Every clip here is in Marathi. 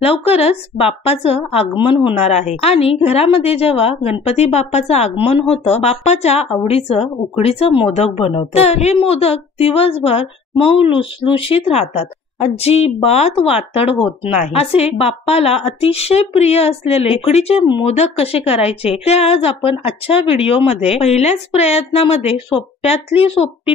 लवकरच बाप्पाचं आगमन होणार आहे आणि घरामध्ये जेव्हा गणपती बाप्पाचं आगमन होतं, बाप्पाच्या आवडीचं उकडीचं मोदक बनवतो। तर हे मोदक दिवसभर मऊ लुसलुशीत राहतात, अजिबात वातड होत नाही। असे बाप्पाला अतिशय प्रिय असलेले उकडीचे मोदक कसे करायचे ते आज आपण आजच्या व्हिडिओमध्ये पहिल्याच प्रयत्नामध्ये सोप्यातली सोपी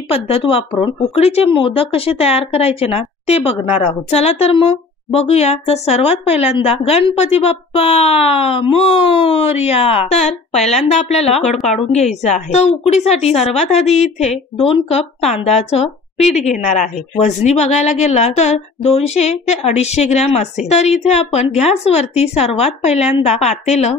पद्धत वापरून उकडीचे मोदक कसे तयार करायचे ना ते बघणार आहोत। चला तर मग बघूया। तर सर्वात पहिल्यांदा गणपती बाप्पा मोरया। तर पहिल्यांदा आपल्याला उकड काढून घ्यायचं आहे। तर उकडीसाठी सर्वात आधी इथे 2 कप तांदळाचं पीठ घेणार आहे। वजनी बघायला गेला तर 200 ते 250 ग्रॅम असेल। तर इथे आपण गॅस वरती सर्वात पहिल्यांदा पातेलं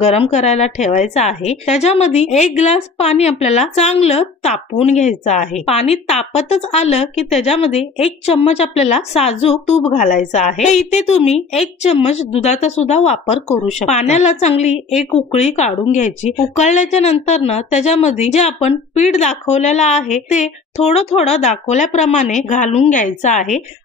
गरम करायला ठेवायचं आहे। त्याच्यामध्ये 1 ग्लास पाणी आपल्याला चांगलं तापवून घ्यायचं आहे। पाणी तापतच आलं की त्याच्यामध्ये 1 चम्मच आपल्याला साजूक तूप घालायचं आहे। इथे तुम्ही 1 चम्मच दुधाचा सुद्धा वापर करू शकता। पाण्याला चांगली एक उकळी काढून घ्यायची। उकळल्याच्या नंतर ना त्याच्यामध्ये जे आपण पीठ दाखवलेलं आहे ते थोडं थोडं दाखवल्याप्रमाणे घालून घ्यायचं आहे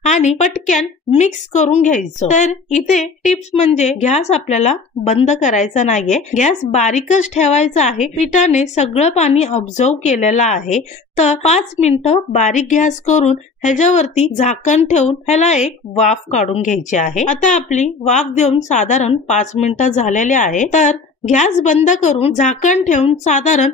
आणि पटकन मिक्स करून घ्यायचं। तर इथे टिप्स म्हणजे गॅस आपल्याला बंद करायचा नाहीये, गॅस बारीकच ठेवायचा आहे। पिठाने सगळं पाणी ऑब्झर्व केलेलं आहे। तर 5 मिनिटं बारीक गॅस करून ह्याच्यावरती झाकण ठेवून ह्याला एक वाफ काढून घ्यायची आहे। आता आपली वाफ देऊन साधारण 5 मिनिटं झालेले आहे। तर गॅस बंद करून झाकण ठेवून साधारण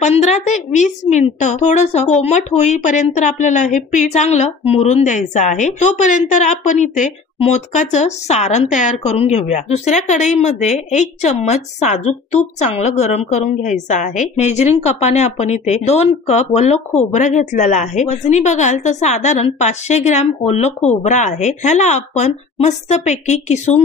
15 ते 20 मिनिटं थोडस कोमट होईपर्यंत आपल्याला हे पीठ चांगलं मुरून द्यायचं आहे। तोपर्यंत आपण इथे मोदकाचं सारण तयार करून घेऊया। दुसऱ्या कढईमध्ये 1 चम्मच साजूक तूप चांगलं गरम करून घ्यायचं आहे। मेजरिंग कपाने आपण इथे 2 कप ओलं खोबरं घेतलेलं आहे। वजनी बघाल तर साधारण 500 ग्रॅम ओलं खोबरं आहे। ह्याला आपण मस्तपैकी किसून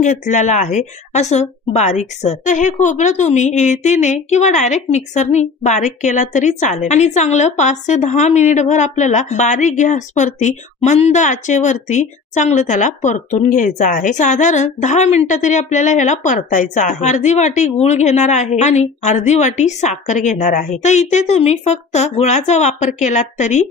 घेतलेलं आहे असं बारीकसर। तर हे खोबरं तुम्ही येळतीने किंवा डायरेक्ट मिक्सरनी बारीक केला तरी चालेल आणि चांगलं 5 ते 10 मिनिटभर आपल्याला बारीक गॅसवरती मंद आचेवरती चांगलं त्याला परतून घ्यायचं आहे। साधारण 10 मिनिटं तरी आपल्याला ह्याला परतायचं आहे। अर्धी वाटी गूळ घेणार आहे आणि अर्धी वाटी साखर घेणार आहे। तर इथे तुम्ही फक्त गुळाचा वापर केलात तरी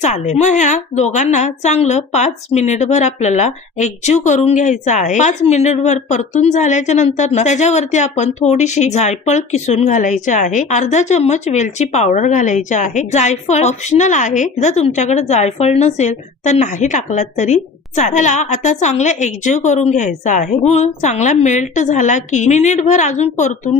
चालेल। मग ह्या दोघांना चांगलं 5 मिनिटभर आपल्याला एकजीव करून घ्यायचं आहे। 5 मिनिटभर परतून झाल्याच्या नंतर ना त्याच्यावरती आपण थोडीशी जायफळ किसून घालायची आहे। अर्धा चम्मच वेलची पावडर घालायची आहे। जायफळ ऑप्शनल आहे, जर तुमच्याकडे जायफळ नसेल तर नाही टाकलात तरी चालेल। आता चांगलं एकजीव करून घ्यायचं आहे। गूळ चांगला मेल्ट झाला की मिनिटभर अजून परतून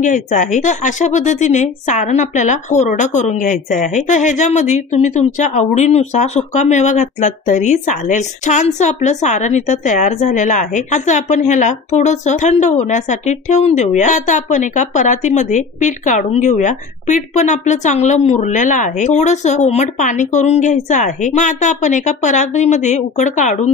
घ्यायचं आहे। तर अशा पद्धतीने सारण आपल्याला कोरडं करून घ्यायचं आहे। तर ह्याच्यामध्ये तुम्ही तुमच्या आवडीनुसार सुका मेवा घातलात तरी चालेल। छानसं आपलं सारण इथं तयार झालेलं आहे। आता आपण ह्याला थोडंसं थंड होण्यासाठी ठेवून देऊया। आता आपण एका परातीमध्ये पीठ काढून घेऊया। पीठ पण आपलं चांगलं मुरलेलं आहे। थोडंसं कोमट पाणी करून घ्यायचं आहे। मग आता आपण एका परातीमध्ये उकड काढून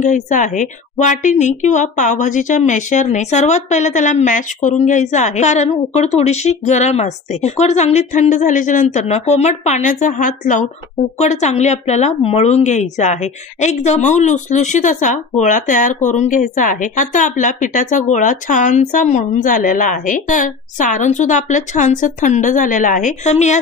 घ्यायचं आहे। वाटीने किंवा पावभाजीच्या मॅशरने सर्वात पहिला त्याला मॅश करून घ्यायचं आहे, कारण उकड थोडीशी गरम असते। उकड चांगली थंड झाल्याच्या नंतर ना कोमट पाण्याचा हात लावून उकड चांगली आपल्याला मळून घ्यायची आहे। एकदम मऊ लुसलुशीत असा गोळा तयार करून घ्यायचा आहे। आता आपला पिठाचा गोळा छानसा मळून झालेला आहे। तर सारण सुद्धा आपलं छानसं थंड झालेलं आहे। तर मी या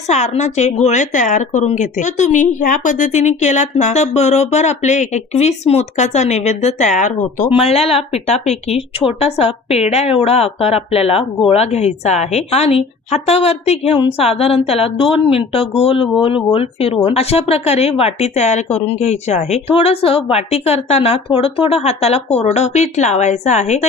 सारणाचे गोळे तयार करून घेते। तर तुम्ही ह्या पद्धतीने केलात ना तर बरोबर आपले 21 मोदकाचा नैवेद्य तयार होतो। मळलेल्या पिठापैकी छोटासा पेढ्या एवढा आकार आपल्याला गोळा घ्यायचा आहे आणि हातावरती घेऊन साधारण त्याला 2 मिनिटं गोल गोल गोल फिरवून अशा प्रकारे वाटी तयार करून घ्यायची आहे। थोडंसं वाटी करताना थोडं थोडं हाताला कोरडं पीठ लावायचं आहे। तर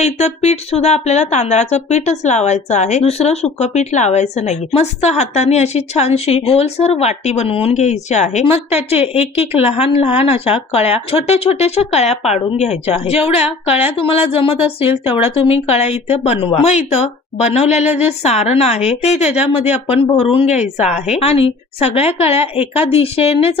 इथं पीठ सुद्धा आपल्याला तांदळाचं पीठच लावायचं आहे, दुसरं सुकं पीठ लावायचं नाही। मस्त हाताने अशी छानशी गोलसर वाटी बनवून घ्यायची आहे। मग त्याचे एक एक लहान लहान अशा कळ्या छोट्या छोट्याशा कळ्या पाडून घ्यायच्या आहेत। जेवढ्या कळ्या तुम्हाला जमत असतील तेवढ्या तुम्ही कळ्या इथे बनवा। मग इथं बनवलेलं जे सारण आहे ते त्याच्यामध्ये आपण भरून घ्यायचं आहे आणि सगळ्या कळ्या एका दिशेनेच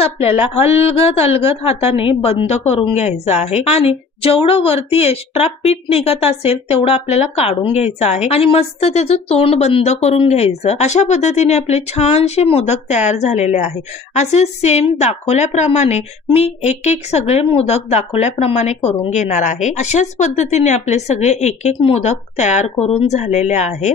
आपल्याला अलगद अलगद हाताने बंद करून घ्यायचं आहे आणि जेवढं वरती एक्स्ट्रा पीठ निघत असेल तेवढं आपल्याला काढून घ्यायचं आहे आणि मस्त त्याचं तोंड बंद करून घ्यायचं। अशा पद्धतीने आपले छानसे मोदक तयार झालेले आहे। असे सेम दाखवल्याप्रमाणे मी एक एक सगळे मोदक दाखवल्याप्रमाणे करून घेणार आहे। अशाच पद्धतीने आपले सगळे एक एक मोदक तयार करून झालेले आहे।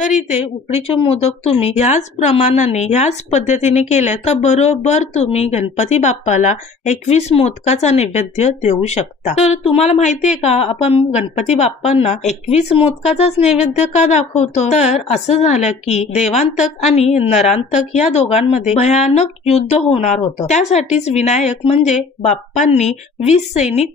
तर इथे उकडीचे मोदक तुम्ही याच प्रमाणाने याच पद्धतीने केले तर बरोबर तुम्ही गणपती बाप्पाला 21 मोदकाचा नैवेद्य देऊ शकता। तर तुम्हाला माहिती माहितीये का आपण गणपती बाप्पांना 21 मोदकाचाच नैवेद्य का दाखवतो? तर असं झालं की देवांतक आणि नरांतक या दोघांमध्ये भयानक युद्ध होणार होतं. त्यासाठीच विनायक म्हणजे बाप्पांनी 20 सैनिक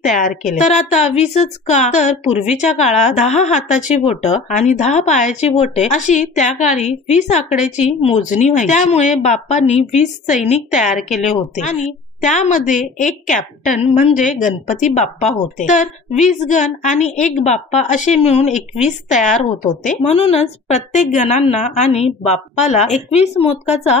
तयार केले. तर आता 20च का? तर पूर्वीच्या काळात 10 हाताची बोटं आणि 10 पायाची बोटे अशी त्या काळी 20 आकड्याची मोजणी व्हायची. त्यामुळे बाप्पांनी 20 सैनिक तयार केले होते आणि त्यामध्ये एक कॅप्टन म्हणजे गणपती बाप्पा होते. तर 20 गण आणि एक बाप्पा असे मिळून 21 तयार होत होते. म्हणूनच प्रत्येक गणांना आणि बाप्पाला 21 मोदकाचा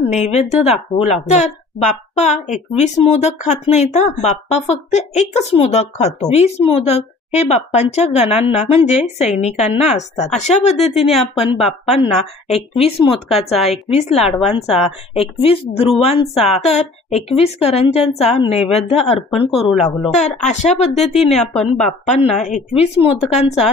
नैवेद्य दाखवू लागलो. तर बाप्पा 21 मोदक खात नाहीत. बाप्पा फक्त एकच मोदक खातो. 20 मोदक हे बाप्पांच्या गणांना म्हणजे सैनिकांना असतात. अशा पद्धतीने आपण बाप्पांना 21 मोदकाचा, 21 लाडवांचा, 21 ध्रुवांचा तर 21 करंज्यांचा नैवेद्य अर्पण करू लागलो. तर अशा पद्धतीने आपण बाप्पांना 21 मोदकांचा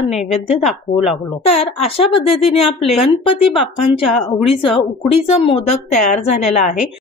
नैवेद्य दाखवू लागलो. तर अशा पद्धतीने आपले गणपती बाप्पांच्या आवडीचं उकडीचं मोदक तयार झालेलं आहे.